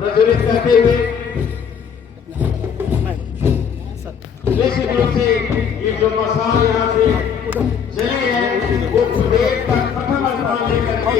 प्रज्वलित करते हुए निश्चित रूप से ये जो मसाल यहाँ से चले हैं वो प्रदेश का प्रथम स्थान लेकर के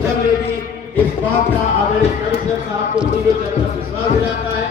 जब लेगी इस बात का आदरणीय कमिश्नर साहब को तीनों जगह विश्वास दिलाता है।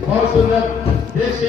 बहुत सुंदर दृश्य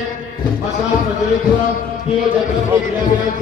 मसाल प्रज्वलित हुआ तीनों जगह के जिला विधान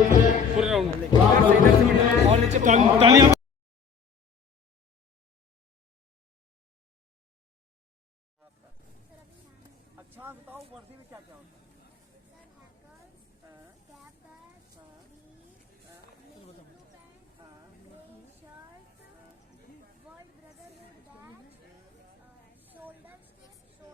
अच्छा बताओ वर्दी में क्या क्या होता है?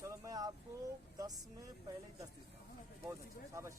चलो मैं आपको 10 में पहले ही 10 देता हूँ। बहुत अच्छा, शाबाश।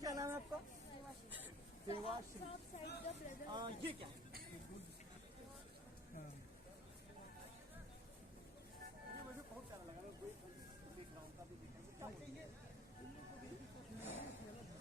क्या नाम है आपका? ये क्या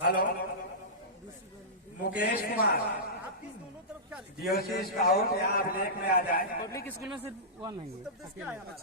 हेलो, मुकेश कुमार आप किस दोनों तरफ क्या लिखते डीओसी स्काउट यहाँ ब्लैक में आ जाए। पब्लिक स्कूल में सिर्फ वन है। क्या है हमारा?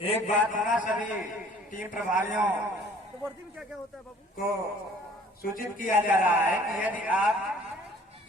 एक बात होना सभी टीम प्रभारियों तो वर्दी में क्या क्या होता है बाबू? को सूचित किया जा रहा है कि यदि आप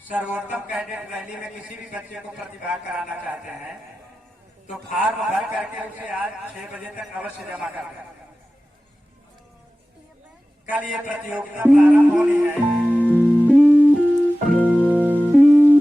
सर्वोत्तम कैडेट रैली में किसी भी बच्चे को प्रतिभाग कराना चाहते हैं तो फॉर्म भर करके उसे आज 6 बजे तक अवश्य जमा कर दें। कल ये प्रतियोगिता प्रारंभ होनी है।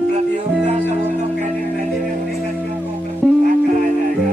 प्रतियोगिता सर्वोत्तम कैडेट रैली में उन्हीं बच्चों को प्रतिभाग कराया जाएगा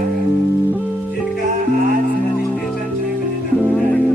जिनका आज रजिस्ट्रेशन 6 बजे तक हो जाएगा।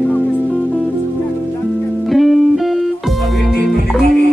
सभी टीम प्रतिभागी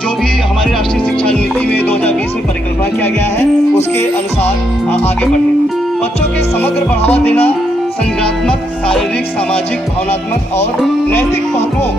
जो भी हमारी राष्ट्रीय शिक्षा नीति में 2020 में परिकल्पना किया गया है उसके अनुसार आगे बढ़े। बच्चों के समग्र बढ़ावा देना संज्ञानात्मक, शारीरिक, सामाजिक, भावनात्मक और नैतिक पहलुओं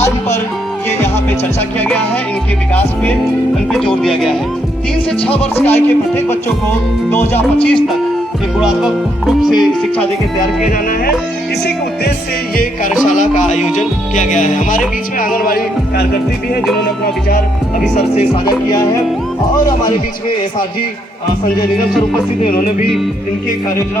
आदि पर ये यहाँ पे चर्चा किया गया है। इनके विकास पे इन पे जोर दिया गया है। 3 से 6 वर्ष की आयु के प्रत्येक बच्चों को 2025 तक एक गुणात्मक रूप से शिक्षा देकर तैयार किया जाना है। इसी के उद्देश्य से ये कार्यशाला का आयोजन किया गया है। हमारे बीच में आंगनबाड़ी कार्यकर्त्री भी हैं जिन्होंने अपना विचार अभी सर से साझा किया है और हमारे बीच में एसआरजी संजय नीरव सर उपस्थित हैं। उन्होंने भी इनके कार्ययोजना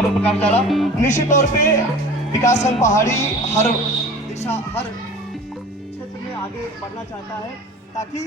पर प्रकाश डाला। निश्चित तौर पे विकासखंड पहाड़ी हर हमेशा हर क्षेत्र में आगे बढ़ना चाहता है, ताकि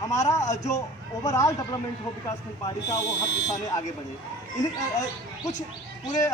हमारा जो ओवरऑल डेवलपमेंट हो विकासखंड पारी का, वो हर दिशा में आगे बढ़े। कुछ पूरे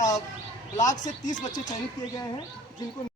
ब्लॉक से 30 बच्चे चयनित किए गए हैं, जिनको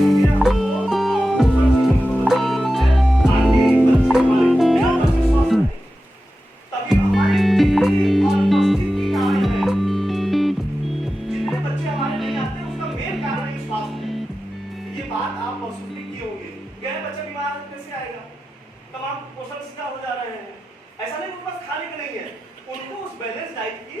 तमाम पोषण सीधा हो जा रहे हैं। ऐसा नहीं उनके पास खाने के नहीं है, उनको उस बैलेंस डाइट की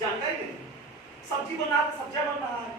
जानकारी नहीं। सब्जी सब्जियां बन रहा है,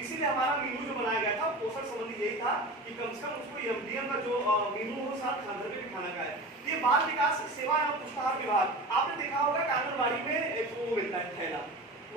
इसीलिए हमारा मेनू जो बनाया गया था पोषण संबंधी यही था कि कम से कम उसको एमडीएम का जो मेनू हो साथ खाने में भी खाना का है। ये बाल विकास सेवा एवं पुष्टाहार विभाग, आपने देखा होगा कि आंगनबाड़ी में एक वो मिलता है थैला,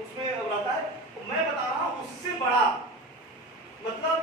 उसमें रहता है। तो मैं बता रहा हूँ उससे बड़ा मतलब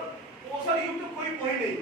पोषण युक्त कोई नहीं,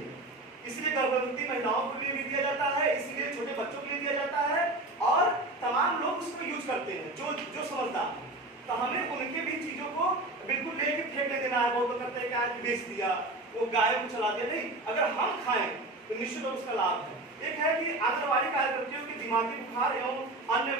इसलिए गर्भवती महिलाओं के लिए भी दिया जाता है, इसलिए छोटे बच्चों के लिए दिया जाता है और तमाम लोग उसको यूज करते हैं जो समझदार है। तो हमें उनके भी चीजों को बिल्कुल लेके फेंक नहीं देना है। वो तो करते हैं कि आज बेच दिया, वो गाय को चला दिया, नहीं। अगर हम खाएं तो निश्चित रूप उसका लाभ है। एक है कि आंगनबाड़ी कार्यकर्तियों के दिमागी बुखार एवं अन्य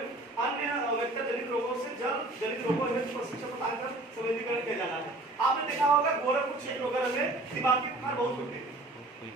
वेक्टर जनित रोगों से जल जनित रोगों हेतु प्रशिक्षण प्रदान कर संबंधीकरण किया जाना है। आपने देखा होगा गोरखपुर क्षेत्र वगैरह में दिमागी बुखार बहुत होते हैं,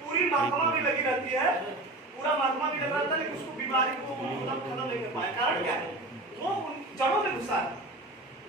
पूरी महकमा भी लगी रहती है, पूरा महकमा भी लगा रहता है, लेकिन उसको बीमारी को मतलब खत्म नहीं कर पाए। कारण क्या है? वो जड़ों में घुसा है।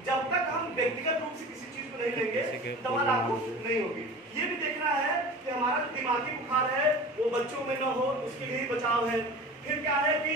जब तक हम व्यक्तिगत रूप से किसी चीज को नहीं लेंगे दवा लागू नहीं होगी। ये भी देखना है कि हमारा जो दिमागी बुखार है वो बच्चों में न हो, उसके लिए बचाव है। फिर क्या है कि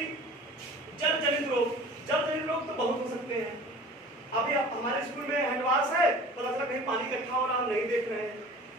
जल जनित रोग तो बहुत हो सकते हैं। अभी हमारे स्कूल में हैंडवाश है, पता चला कहीं पानी इकट्ठा हो रहा हम नहीं देख रहे हैं,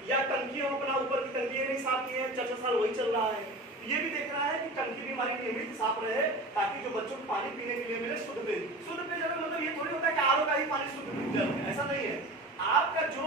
या टंकी हम अपना ऊपर की टंकी नहीं साफ की है, 4 साल वही चल रहा है। ये भी देखना है कि टंकी भी हमारी नियमित साफ रहे, ताकि जो बच्चों को पानी पीने के लिए मिले शुद्ध पेयजल। मतलब ये थोड़ी होता है कि आरओ का ही पानी शुद्ध पेयजल है, ऐसा नहीं है। आपका जो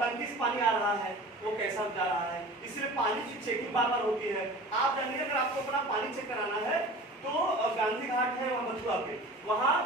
टंकी से पानी आ रहा है वो कैसा जा रहा है, इसलिए पानी की चेकिंग बार होती है। आप जानिए, अगर आपको अपना पानी चेक कराना है तो गांधी घाट है वहाँ मथुरा पे, वहाँ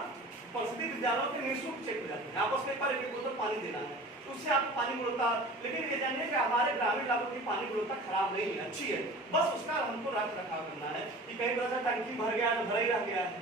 परिषदीय विद्यालयों के निःशुल्क चेक हो जाते हैं। आपस में एक बोतल पानी देना है, उससे आपको पानी गुणवत्ता। लेकिन ये जानिए कि हमारे ग्रामीण इलाकों की पानी गुणवत्ता खराब नहीं है, अच्छी है। बस उसका हमको रख रखाव करना है कि कहीं पर टंकी भर गया तो भरा ही रह गया है,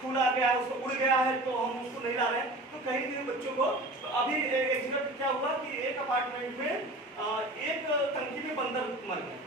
खुला गया है, उसको उड़ गया है तो हम उसको नहीं ला रहे हैं। तो कहीं भी बच्चों को अभी एक जगह क्या हुआ कि एक अपार्टमेंट में एक टंकी में बंदर मर गया।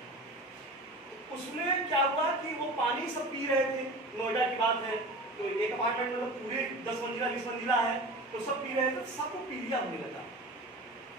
उसमें क्या हुआ कि वो पानी सब पी रहे थे, नोएडा की बात है, तो एक अपार्टमेंट में पूरे 10 मंजिला 20 मंजिला है, तो सब पी रहे थे, सबको पीलिया होने लगा।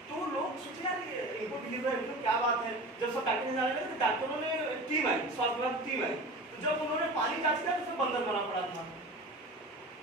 तो लोग सोचे यार इनको पीलिया है, तो क्या बात है। जब सब डॉक्टर जाने लगे तो डॉक्टरों ने टीम आई, स्वास्थ्य विभाग की टीम आई, तो जब उन्होंने पानी जांच किया तो उसमें बंदर मरा पड़ा था।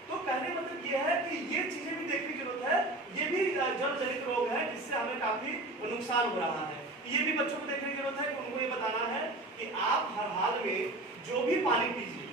तो कहने मतलब ये है कि ये चीजें भी देखने की जरूरत है। ये भी जल जनित रोग है जिससे हमें काफी नुकसान हो रहा है। ये भी बच्चों को देखने की जरूरत है कि उनको ये बताना है कि आप हर हाल में जो भी पानी पीजिए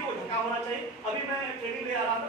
वो ढका होना चाहिए। अभी मैं ट्रेनिंग ले आ रहा था,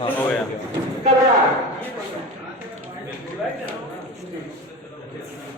हो गया। कल्याण।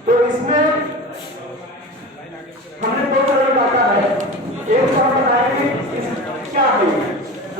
तो इसमें हमने दो तरह बांटा है, एक तो हम बताएंगे क्या है,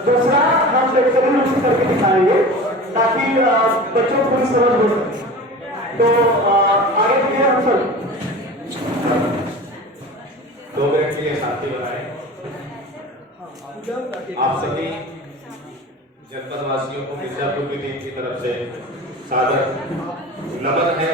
दूसरा हम प्रैक्टिकली रूप से करके दिखाएंगे ताकि बच्चों को पूरी समझ हो सके। तो आगे के लिए हम सब 2 मिनट के लिए शांति बनाएं। आप सभी जनपद वासियों को मिर्जापुर की टीम की तरफ से सादर नमन है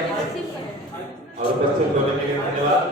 और उपस्थित होने के लिए धन्यवाद।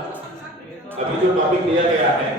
अभी जो टॉपिक दिया गया है,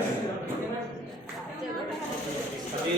सभी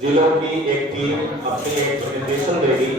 जिलों की एक टीम अपनी एक प्रेजेंटेशन देगी।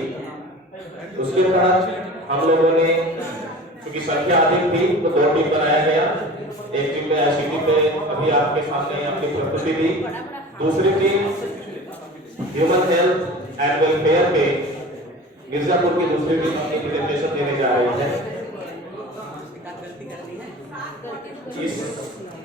उसके तहत हम लोगों ने, क्योंकि संख्या अधिक थी, तो 2 टीम बनाया गया। एक टीम ने ICT पे अभी आपके सामने अपनी प्रस्तुति दी, दूसरी team human health and welfare पे मिर्जापुर की दूसरी टीम अपनी प्रेजेंटेशन देने जा रही है। इस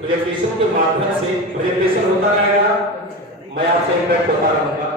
प्रेजेंटेशन के माध्यम से प्रेजेंटेशन होता रहेगा, मैं आपसे इंटरेक्ट होता रहूंगा।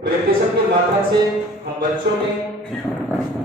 प्रेजेंटेशन के माध्यम से हम बच्चों में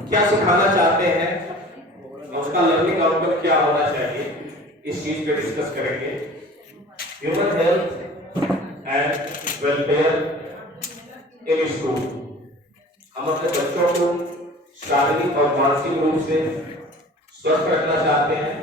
क्या सिखाना चाहते हैं, उसका लर्निंग आउटकम क्या होना चाहिए, इस चीज पे डिस्कस करेंगे। Human health and welfare in school. हम अपने बच्चों को शारीरिक और मानसिक रूप से स्वस्थ रखना चाहते हैं।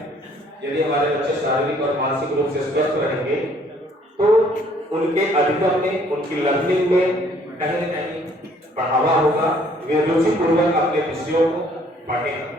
यदि हमारे बच्चे शारीरिक और मानसिक रूप से स्वस्थ रहेंगे तो उनके अध्ययन में, उनकी लर्निंग में कहीं न कहीं बढ़ावा होगा, वे रुचिपूर्वक अपने विषयों को पढ़ेंगे।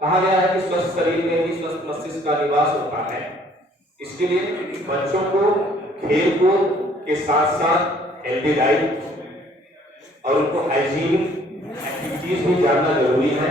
कहा गया है कि स्वस्थ शरीर में ही स्वस्थ मस्तिष्क का निवास होता है। इसके लिए बच्चों को खेल कूद के साथ साथ हेल्दी डाइट और उनको हाइजीन एक्टिविटीज भी जानना जरूरी है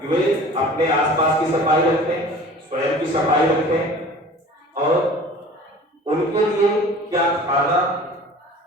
कि वे अपने आसपास की सफाई रखें, स्वयं की सफाई रखें और उनके लिए क्या खाना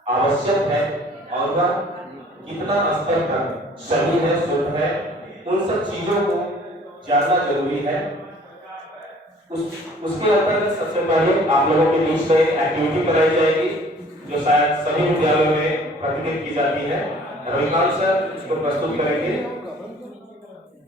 आवश्यक है और वह कितना स्तर तक सही है, शुद्ध है, उन सब चीजों को जानना जरूरी है। उसके अंतर्गत सबसे पहले आप लोगों के बीच में एक्टिविटी कराई जाएगी जो शायद सभी विद्यालयों में प्रतिदिन की जाती है। रविकांत सर इसको प्रस्तुत करेंगे।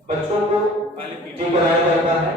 बच्चों को पीटी कराया जाता है।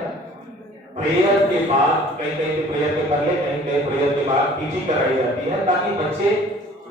प्रेयर के बाद, कहीं के प्रेयर के पहले, कहीं प्रेयर के बाद पीटी कराई जाती है ताकि बच्चे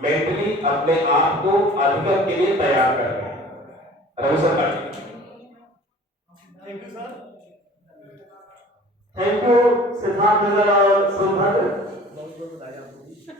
मेंटली अपने आप को अध्ययन के लिए तैयार कर रहे। Ravi sir, thank you sir. Thank you Siddharth Nagar और सोनभद्र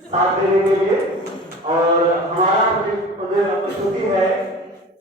साथ देने के लिए। और हमारा प्रस्तुति है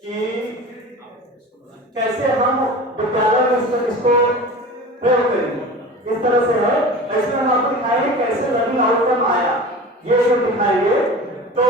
कि कैसे हम विद्यालय में इसको प्रयोग करेंगे। इस तरह से है, ऐसे हम आपको दिखाएंगे कैसे लर्निंग आउटकम आया, ये सब दिखाएंगे। तो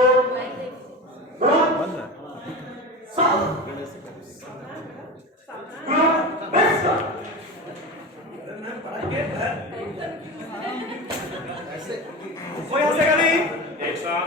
कोई हंसेगा नहीं। एक साथ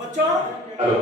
बच्चों, हेलो,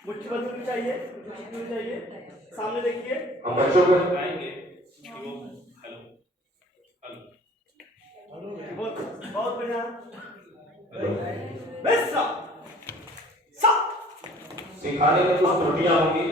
मुट्ठी बंद चाहिए, सामने देखिए। हम बच्चों को बताएंगे कि वो हेलो बहुत बढ़िया। सिखाने में कुछ त्रुटियां होंगी,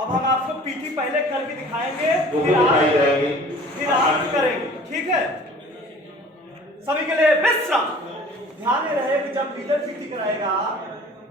अब हम आपको पीटी पहले करके दिखाएंगे, फिर आप करेंगे, ठीक है? सभी के लिए विश्राम। ध्यान रहे कि जब लीडर पीटी कराएगा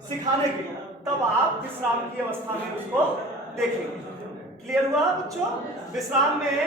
सिखाने के लिए, तब आप विश्राम की अवस्था में उसको देखेंगे। क्लियर हुआ बच्चों? विश्राम में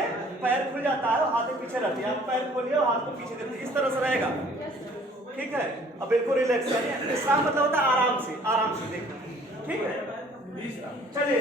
पैर खुल जाता है, हाथ पीछे रहती है। आप पैर खोलिए और हाथ को पीछे देते, इस तरह से रहेगा, ठीक है? अब बिल्कुल रिलैक्स है। विश्राम मतलब होता है आराम से देखना, ठीक है? चलिए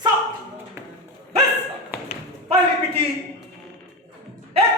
सब पहली पीटी एक,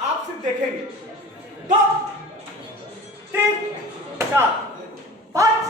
आप सिर्फ देखेंगे। 2 3 4 5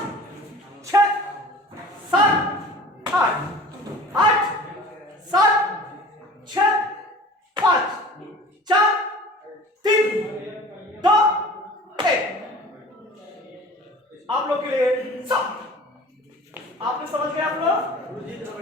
6 7 8 8 7 6 5 4 3 2 1। आप लोग के लिए सब आपने समझ गए? आप लोग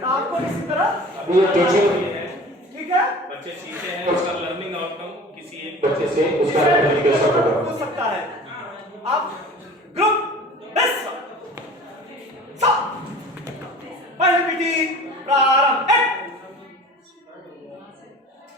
आपको इसी तरह ठीक है? बच्चे सीखे हैं, उसका लर्निंग आउटकम किसी एक से उसका रेप्लिकेशन होगा। हो सकता है। अब ग्रुप पहली पीटी प्रारंभ।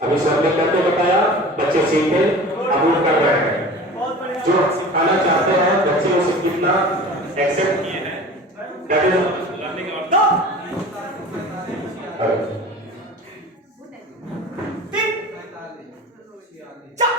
अभी सर ने करके बताया, बच्चे सीखे, अब वो कर रहे हैं। जो सिखाना चाहते हैं बच्चे उसे कितना एक्सेप्ट किए हैं, दैट इज लर्निंग आउटकम। 3 4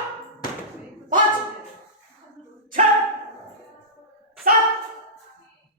5 6 7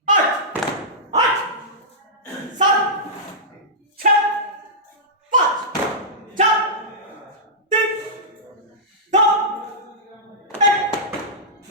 8 8 7 6 5 4 3 2 1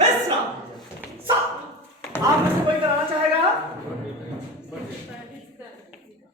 विश्राम। आप में से कोई कराना चाहेगा?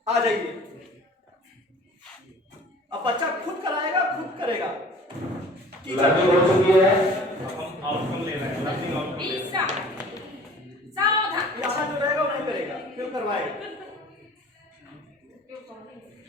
आ जाइए। अब बच्चा खुद कराएगा, खुद करेगा। लर्निंग हो चुकी है, हम आउटकम ले रहे हैं। लर्निंग आउटकम सावधान। यहाँ जो रहेगा वो नहीं करेगा, क्यों करवाएगा?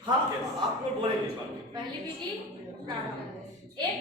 हाँ, आप लोग बोलेंगे। पहली पीटी प्रारंभ। 1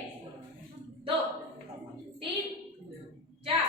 2 3 4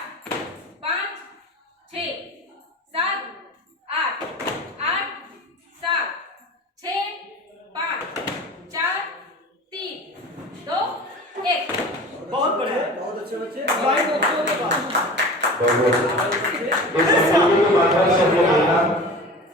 5 6 7 8 8 7 6 5 4 3 2 1। बहुत बढ़िया, बहुत अच्छे बच्चे। लाइन बच्चों के पास इस एक्टिविटी के माध्यम से हमने देखा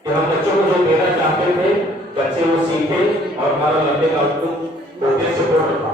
कि हम बच्चों को जो देना चाहते थे बच्चे वो सीखे और हमारा लर्निंग आउटकम होने से हो रहा।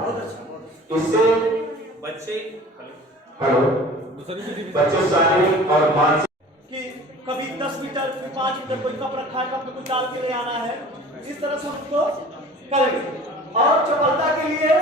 इससे बच्चे बच्चे शारीरिक और मानसिक कि कभी 10 मीटर 5 मीटर कोई कप रखा है, कप में कुछ डाल के ले आना है, इस तरह से उनको करेंगे। और चपलता के लिए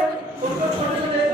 उनको छोटे छोटे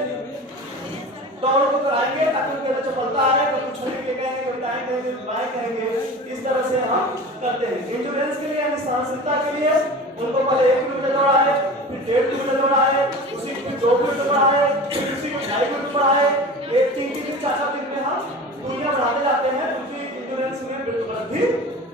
दौड़ को कराएंगे ताकि उनके अंदर चपलता आए। कभी छोटे के कहेंगे, कभी दाएं कहेंगे, बाएं कहेंगे, इस तरह से हम करते हैं। इंड्योरेंस के लिए यानी सहनशीलता के लिए उनको पहले 1 किलोमीटर दौड़ाए, फिर 1.5 किलोमीटर दौड़ाए, उसी को 2 किलोमीटर दौड़ाए, फिर उसी को 2.5 किलोमीटर दौड़ाए। ये 3 4 दिन में हम दूरियां बढ़ाते जाते हैं, उनकी इंड्योरेंस में वृद्धि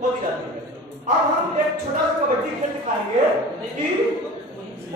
होती जाती है। अब हम एक छोटा सा कबड्डी खेल दिखाएंगे कि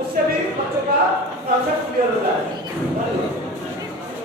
उससे भी बच्चों का कॉन्सेप्ट क्लियर हो जाए।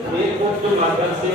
खेल कूद के माध्यम से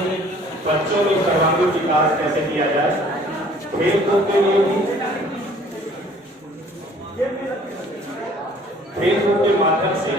बच्चों में सर्वांगीण विकास कैसे किया जाए, खेल कूद के लिए भी खेल कूद के माध्यम से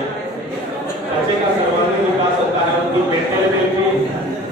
बच्चे का सर्वांगीण विकास होता है। उनकी मेंटल एबिलिटी,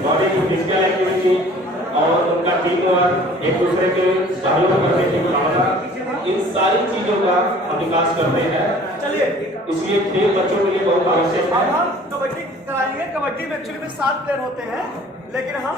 बॉडी की फिजिकल एक्टिविटी और उनका टीम वर्क, एक दूसरे के सहयोग करने की भावना, इन सारी चीजों का हम विकास करते हैं। चलिए, इसलिए खेल बच्चों के लिए बहुत आवश्यक अब है। हम कबड्डी कराएंगे। कबड्डी में एक्चुअली में 7 प्लेयर होते हैं, लेकिन हम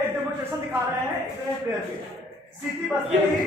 एक डेमोन्स्ट्रेशन दिखा रहे हैं इतने प्लेयर के। सीटी बस ये ही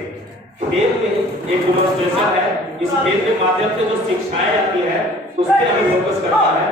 खेल में एक डेमोन्स्ट्रेशन है। इस खेल के माध्यम से जो शिक्षाएं आती है उस पर हमें फोकस करना है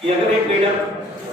कि अगर एक लीडर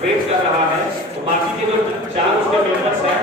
रेस कर रहा है तो बाकी के जो 4 उसके मेंबर्स हैं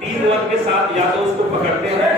टीम वर्क के साथ या तो उसको पकड़ते हैं।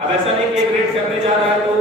अब ऐसा नहीं कि एक रेड करने जा रहा है तो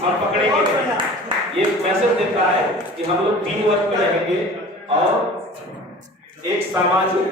हम पकड़ेंगे नहीं। ये मैसेज देता है कि हम लोग टीम वर्क में रहेंगे और एक सामाजिक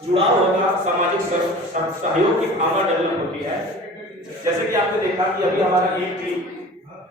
जुड़ाव होगा, सामाजिक सहयोग की भावना डेवलप होती है। जैसे कि आपने देखा कि अभी हमारा एक टीम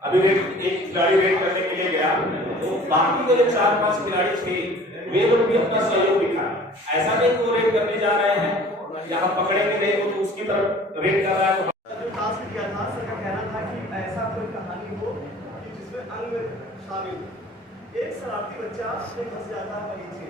अभी एक खिलाड़ी रेड करने के लिए गया तो बाकी के जो 4-5 खिलाड़ी थे वे लोग भी अपना सहयोग दिखाया। ऐसा नहीं कि वो रेड करने जा रहे हैं या हम पकड़ेंगे नहीं तो उसकी तरफ रेड कर रहा है। जो टास्क दिया था, सर का कहना था कि ऐसा कोई कहानी हो कि जिसमें अंग शामिल हो। एक शरारती बच्चा से फंस जाता है नीचे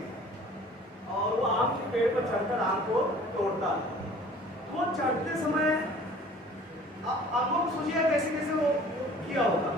और वो आम के पेड़ पर चढ़कर आम को तोड़ता है। वो चढ़ते समय आप लोग सोचिए कैसे कैसे वो किया होगा।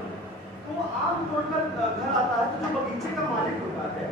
तो वो आम तोड़कर घर आता है तो जो बगीचे का मालिक होता है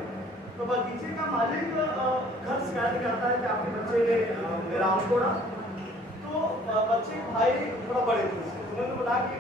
तो बगीचे का मालिक घर शिकायत करता है कि आपके बच्चे ने मेरा आम तोड़ा। तो बच्चे के भाई थोड़ा बड़े थे, उन्होंने बोला कि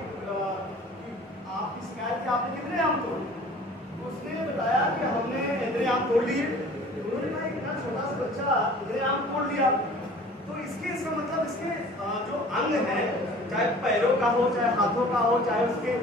आपकी शिकायत कि आपने कितने आम तोड़े। तो उसने बताया कि हमने इतने आम तोड़ लिए। उन्होंने कहा इतना छोटा सा बच्चा इतने आम तोड़ लिया तो इसका मतलब इसके जो अंग है, चाहे पैरों का हो, चाहे हाथों का हो, चाहे उसके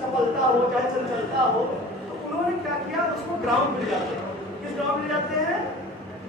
चपलता हो, चाहे चंचलता हो, तो उन्होंने क्या किया उसको ग्राउंड पे ले जाते हैं। किस ग्राउंड ले जाते हैं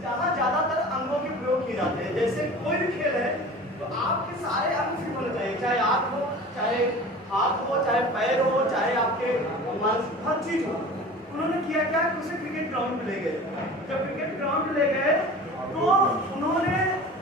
जहाँ ज्यादातर अंगों के प्रयोग किए जाते हैं। जैसे कोई भी खेल है तो आपके सारे अंग फिट होने चाहिए, चाहे आँख हो, चाहे हाथ हो, चाहे पैर हो, चाहे आपके हर चीज हो। उन्होंने किया क्या कि उसे क्रिकेट ग्राउंड में ले गए। जब क्रिकेट ग्राउंड में ले गए तो उन्होंने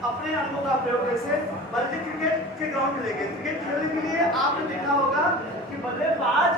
अपने अंगों का प्रयोग कैसे, बल्कि क्रिकेट के ग्राउंड में ले गए। क्रिकेट खेलने के लिए आपने देखा होगा कि बल्लेबाज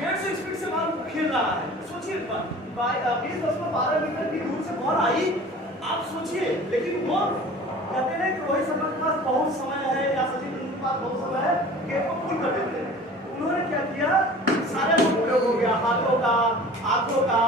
150 स्पीड से बॉल खेल रहा है। सोचिए 20-12 मीटर की दूर से बॉल आई, आप सोचिए, लेकिन वो कहते हैं कि रोहित शर्मा के पास बहुत समय है या सचिन तेंदुलकर के पास बहुत समय है, गेम को पुल कर देते हैं। उन्होंने क्या किया, सारे प्रयोग हो गया, हाथों का, आंखों का,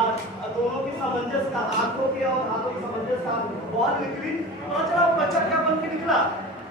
दोनों की सामंजस्य का, आंखों के और हाथों की सामंजस्य का, बॉल निकली और चला वो बच्चा क्या बन के निकला,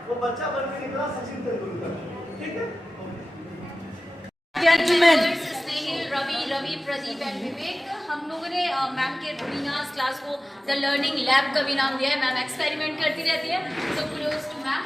वो बच्चा बन के निकला सचिन तेंदुलकर। ठीक है, स्नेहिल, रवि, प्रदीप एंड विवेक, हम लोगों ने मैम के रूबीना's क्लास को द लर्निंग लैब का भी नाम दिया है। मैम एक्सपेरिमेंट करती रहती है, so kudos to ma'am.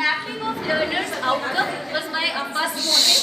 Mapping of learners outcome was my first motive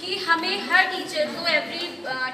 कि हमें हर टीचर को, every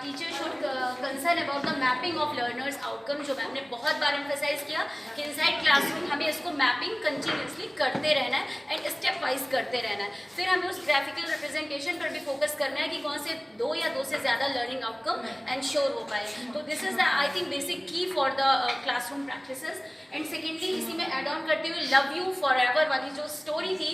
teacher should concern about the mapping of learners outcome, जो मैम ने बहुत बार एम्फेसाइज किया कि इनसाइड क्लासरूम हमें इसको मैपिंग कंटिन्यूसली करते रहना है एंड स्टेप वाइज करते रहना है। फिर हमें उस ग्राफिकल रिप्रेजेंटेशन पर भी फोकस करना है कि कौन से 2 या 2 से ज़्यादा लर्निंग आउटकम एंश्योर हो पाए। तो this is the I think basic key for the classroom practices. And secondly इसी में एड ऑन करते हुए लव यू फॉर एवर वाली जो स्टोरी थी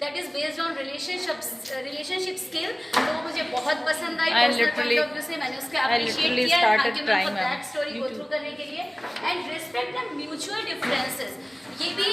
that is based on relationship skill, तो मुझे बहुत पसंद आई। पर्सनल पॉइंट ऑफ व्यू से मैंने उसका अप्रिशिएट किया, thank you ma'am for that story go through करने के लिए। And respect the mutual differences, ये भी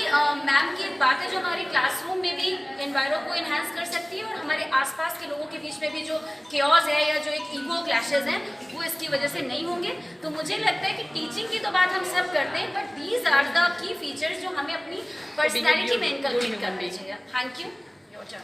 मैम की एक बात है जो हमारे क्लासरूम में भी एनवायरमेंट को इन्हांस कर सकती है और हमारे आसपास के लोगों के बीच में भी जो केओस है या जो एक ईगो क्लैशेस हैं वो इसकी वजह से नहीं होंगे। तो मुझे लगता है कि टीचिंग की तो बात हम सब करते हैं, but these are the key features जो हमें अपनी पर्सनैलिटी में इनकलकेट करने चाहिए। Thank you.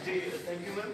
जी thank you ma'am.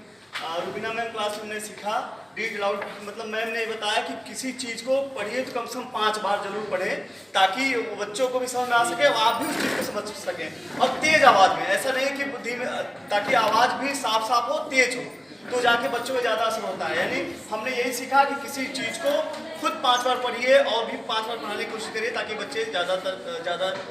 Rubina ma'am class हमने सीखा रीड अलाउड, मतलब मैम ने बताया कि किसी चीज़ को पढ़िए तो कम से कम 5 बार जरूर पढ़ें ताकि बच्चों को भी समझ में आ सके और आप भी उस चीज़ को समझ सकें, और तेज़ आवाज़ में, ऐसा नहीं कि बुद्धि में, ताकि आवाज़ भी साफ साफ हो, तेज हो, तो जाके बच्चों में ज़्यादा असर होता है। यानी हमने यही सीखा कि किसी चीज़ को खुद 5 बार पढ़िए और भी 5 बार पढ़ाने की कोशिश करिए ताकि बच्चे ज़्यादा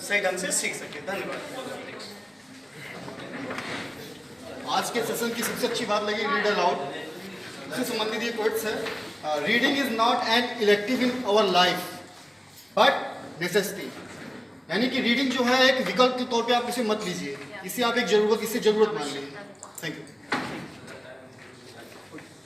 सही ढंग से सीख सकें। धन्यवाद। आज के सेशन की सबसे अच्छी बात लगी रीड अलाउड, उससे संबंधित ये कोट्स है, reading is not an elective in our life but necessity, यानी कि रीडिंग जो है एक विकल्प के तौर पे आप इसे मत लीजिए, इसे आप एक इसे जरूरत मान लीजिए। Thank you.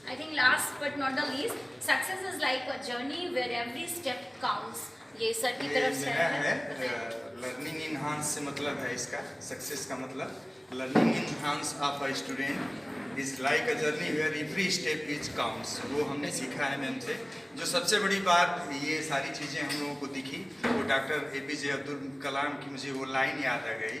I think last but not the least, success is like a journey where every step counts. ये सर की तरफ से है। लर्निंग इनहांस से मतलब है इसका, सक्सेस का मतलब learning enhance of a student is like a journey where every step is counts. वो हमने सीखा है मैम से। जो सबसे बड़ी बात ये सारी चीज़ें हम लोगों को दिखी, वो डॉक्टर APJ अब्दुल कलाम की मुझे वो लाइन याद आ गई,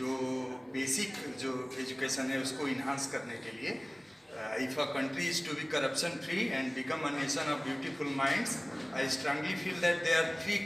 जो बेसिक जो एजुकेशन है उसको इन्हांस करने के लिए, if a country is to be corruption free and become a nation of beautiful minds, I strongly feel that there are 3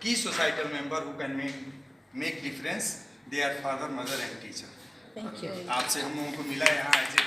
key societal members who can make difference. They are father, mother and teacher. Thank you. आपसे हम लोगों को मिला यहाँ ऐसे।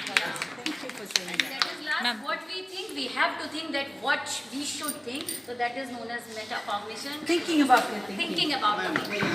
Thank you for saying that. That is last. What we think, we have to think that what we should think. So that is known as metacognition. Thinking about your thinking. Thinking about the thinking.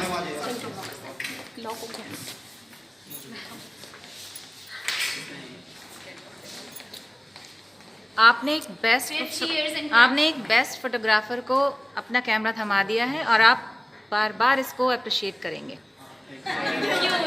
Law of hands. आपने एक best photographer को अपना camera थमा दिया है और आप बार बार इसको अप्रिशिएट करेंगे।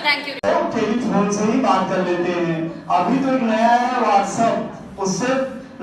Thank you. टेलीफोन से ही बात कर लेते हैं, अभी तो एक नया है व्हाट्सएप, उससे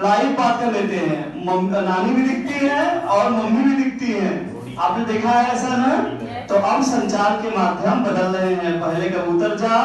लाइव बात कर लेते हैं। नानी भी दिखती है और मम्मी भी दिखती है, आपने देखा है ऐसा ना? तो अब संचार के माध्यम बदल रहे हैं। पहले कबूतर जा,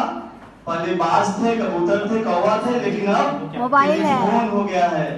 पहले बाज थे, कबूतर थे, कौवा थे, लेकिन अब मोबाइल फोन हो गया है।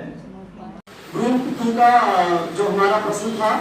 ग्रुप 2 का जो हमारा प्रश्न था,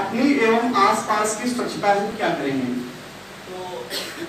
अपनी एवं आसपास की स्वच्छता हेतु क्या करेंगे? तो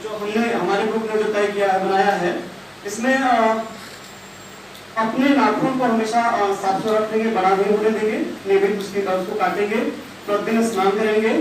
जो हमने हमारे ग्रुप ने जो तय किया है, बनाया है, इसमें अपने नाखून को हमेशा साफ सुथरा रखेंगे, बड़ा नहीं होने देंगे, नियमित उसके नख को काटेंगे, प्रतिदिन स्नान करेंगे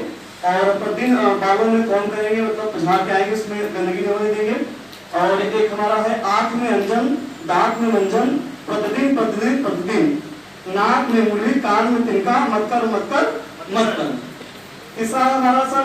और प्रतिदिन बालों में कॉम्ब करेंगे, मतलब झाड़ के आएंगे, उसमें गंदगी नहीं होने देंगे। और एक हमारा है आंख में अंजन, दांत में मंजन, प्रतिदिन प्रतिदिन प्रतिदिन, नाक में मुरली, कान में तिनका, मत कर। तीसरा हमारा सर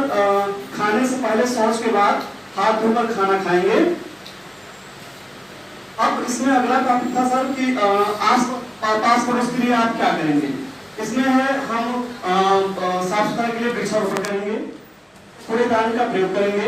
खाने से पहले शौच के बाद हाथ धोकर खाना खाएंगे। अब इसमें अगला टॉपिक था सर कि आस पड़ोस के लिए आप क्या करेंगे? इसमें है हम साफ सुथरा के लिए वृक्षारोपण करेंगे, कूड़ेदान का प्रयोग करेंगे,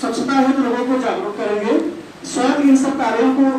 स्वच्छता हेतु लोगों को जागरूक करेंगे, स्वयं इन सब कार्यों को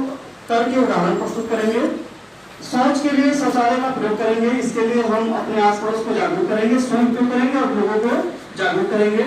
करके उदाहरण प्रस्तुत करेंगे, शौच के लिए शौचालय का प्रयोग करेंगे। इसके लिए हम अपने आस पड़ोस को जागरूक करेंगे, स्वयं प्रयोग करेंगे और लोगों को जागरूक करेंगे।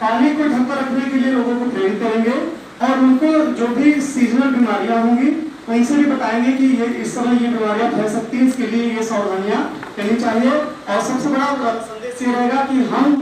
पानी को ढककर रखने के लिए लोगों को प्रेरित करेंगे और उनको जो भी सीजनल बीमारियां होंगी वहीं से भी बताएंगे कि ये इस समय ये बीमारियां फैल सकती हैं, इसके लिए ये सावधानियां करनी चाहिए। और सबसे बड़ा संदेश ये रहेगा कि हम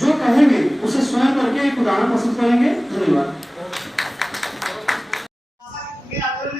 जो कहेंगे उसे स्वयं करके एक उदाहरण प्रस्तुत करेंगे। धन्यवाद।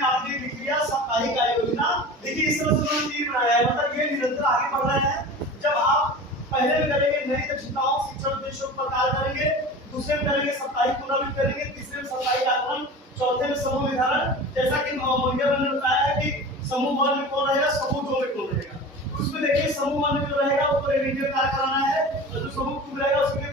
आपने लिख लिया साप्ताहिक कार्य योजना, लेकिन इस तरह से उन्होंने नहीं बनाया है, मतलब ये निरंतर आगे बढ़ रहे हैं। जब आप पहले में करेंगे नई दक्षताओं शिक्षण उद्देश्यों पर कार्य करेंगे, दूसरे में करेंगे साप्ताहिक पुनरावृत्ति करेंगे, तीसरे में साप्ताहिक आकलन, चौथे में समूह निर्धारण। जैसा कि मोनिका ने बताया है कि समूह 1 में कौन रहेगा, समूह 2 में कौन रहेगा। उसमें देखिए समूह 1 में जो रहेगा वो रिविजन कार्य कराना है और जो समूह 2 में रहेगा उसके लिए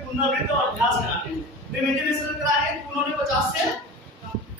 पुनरावृत्ति और अभ्यास कराना है। रिविजन कराएंगे, उन्होंने 50 से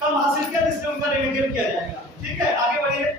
कम हासिल किया, इसलिए उनका रिविजन किया जाएगा। ठीक है, आगे बढ़िए।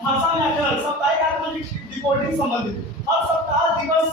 भाषा में आकलन, साप्ताहिक आकलन डिकोडिंग संबंधित हर सप्ताह दिवस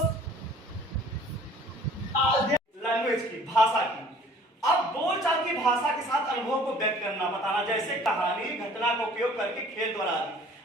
लैंग्वेज की भाषा की। अब बोलचाल की भाषा के साथ अनुभव को व्यक्त करना, बताना, जैसे कहानी घटना का उपयोग करके खेल द्वारा।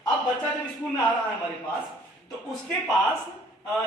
अब बच्चा जब स्कूल में आ रहा है हमारे पास, तो उसके पास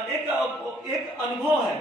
एक अनुभव है,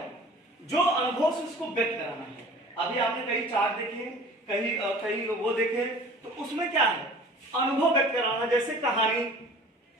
जो अनुभव से उसको व्यक्त कराना है। अभी आपने कई चार्ट देखे, कहीं वो देखे, तो उसमें क्या है, अनुभव व्यक्त कराना। जैसे कहानी,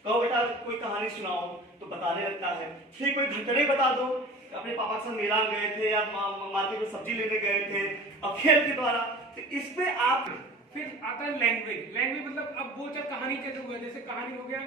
कहो बेटा कोई कहानी सुनाओ, तो बताने लगता है। फिर कोई घटना बता दो, अपने पापा के साथ मेला गए थे या मार्केट में सब्जी लेने गए थे, और खेल के द्वारा। तो इस पे आप फिर आता है लैंग्वेज। लैंग्वेज मतलब अब वो जब कहानी कैसे हुआ, जैसे कहानी हो गया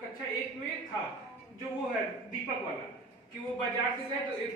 कक्षा 1 में था जो वो है दीपक वाला, कि वो बाजार से गए तो एक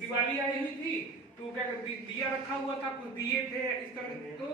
दिवाली आई हुई थी, तो क्या दिया रखा हुआ था, कुछ दिए थे इस तरह, तो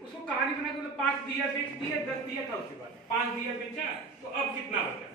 उसको कहानी बना के 5 दिया बेच दिया, 10 दिया था, उसके बाद 5 दिया बेचा, तो अब कितना बचा,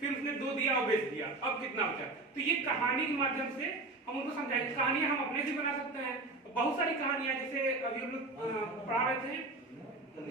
फिर उसने 2 दिया और बेच दिया, अब कितना बचा। तो ये कहानी के माध्यम से हम उनको समझाएंगे। कहानियां हम अपने भी बना सकते हैं, बहुत सारी कहानियां, जैसे अभी हम लोग पढ़ा रहे थे,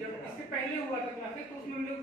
जब इससे पहले हुआ था क्लासेस, तो उसमें हम लोग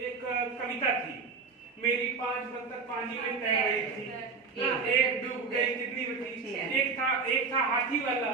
एक कविता थी, मेरी 5 बत्तख पानी में तैर रही थी, एक डूब गई कितनी बची। एक था हाथी वाला,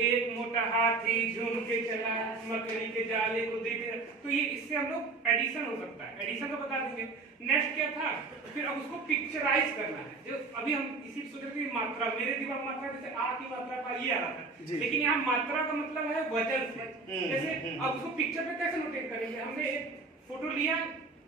एक मोटा हाथी झूम के चला मकड़ी के जाले को देखे। तो ये इससे हम लोग एडिशन हो सकता है, एडिशन का बता देंगे। नेक्स्ट क्या था, फिर अब उसको पिक्चराइज करना है। जो अभी हम इसी सोच रहे थे मात्रा, मेरे दिमाग मात्रा जैसे आ की मात्रा का ये आ रहा था, लेकिन यहाँ मात्रा का मतलब है वजन से। जैसे अब उसको पिक्चर पे कैसे नोटेट करेंगे, हमने एक फोटो लिया,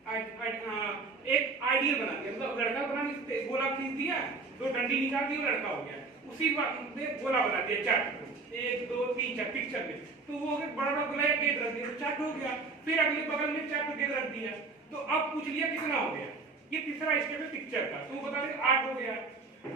एक आइडियल बना दिया, मतलब लड़का बना नहीं, गोला खींच दिया, 2 डंडी निकाल दी, लड़का हो गया। उसी में गोला बना दिया, चार्ट 1 2 3 4 पिक्चर में, तो वो बड़ा बड़ा गोला एक गेंद रख दिया, तो चार्ट हो गया। फिर अगले बगल में चार्ट गेंद रख दिया, तो अब पूछ लिया कितना हो गया, ये तीसरा स्टेप है पिक्चर का, तो वो बता दे 8 हो गया।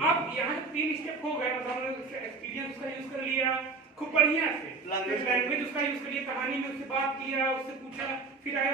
अब यहाँ 3 स्टेप हो गया, मतलब हमने एक्सपीरियंस का यूज कर लिया खूब बढ़िया से, लैंग्वेज उसका यूज कर लिया, कहानी में उससे बात किया, उससे पूछा, फिर आया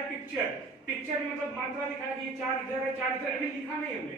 पिक्चर में मतलब मात्रा दिखाया कि ये 4 इधर है 4 इधर, अभी लिखा नहीं हमने।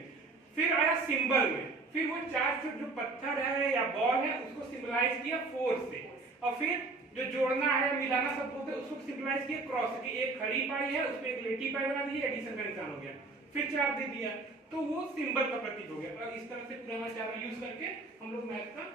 फिर आया सिंबल में, फिर वो 4 से जो पत्थर है या बॉल है उसको सिंबलाइज किया 4 से, और फिर जो जोड़ना है मिलाना सब बोलते हैं उसको सिंबलाइज किया क्रॉस की, एक खड़ी पाई है उसमें एक लेटी पाई बना दी, एडिशन का निशान हो गया, फिर 4 दे दिया, तो वो सिंबल का प्रतीक हो गया। और इस तरह से पुराना चार्ट यूज करके हम लोग मैथ का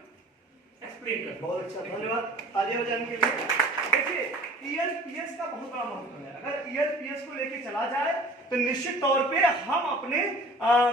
एक्सप्लेन करते हैं। बहुत अच्छा, धन्यवाद आगे हो जाने के लिए। देखिए ईएलपीएस का बहुत बड़ा महत्व है। अगर ईएलपीएस को लेके चला जाए तो निश्चित तौर पे हम अपने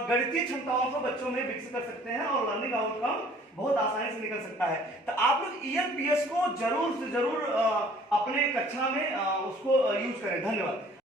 गणितीय क्षमताओं को बच्चों में विकसित कर सकते हैं और लर्निंग आउटकम बहुत आसानी से निकल सकता है। तो आप लोग ईएलपीएस को जरूर से जरूर अपने कक्षा में उसको यूज करें। धन्यवाद।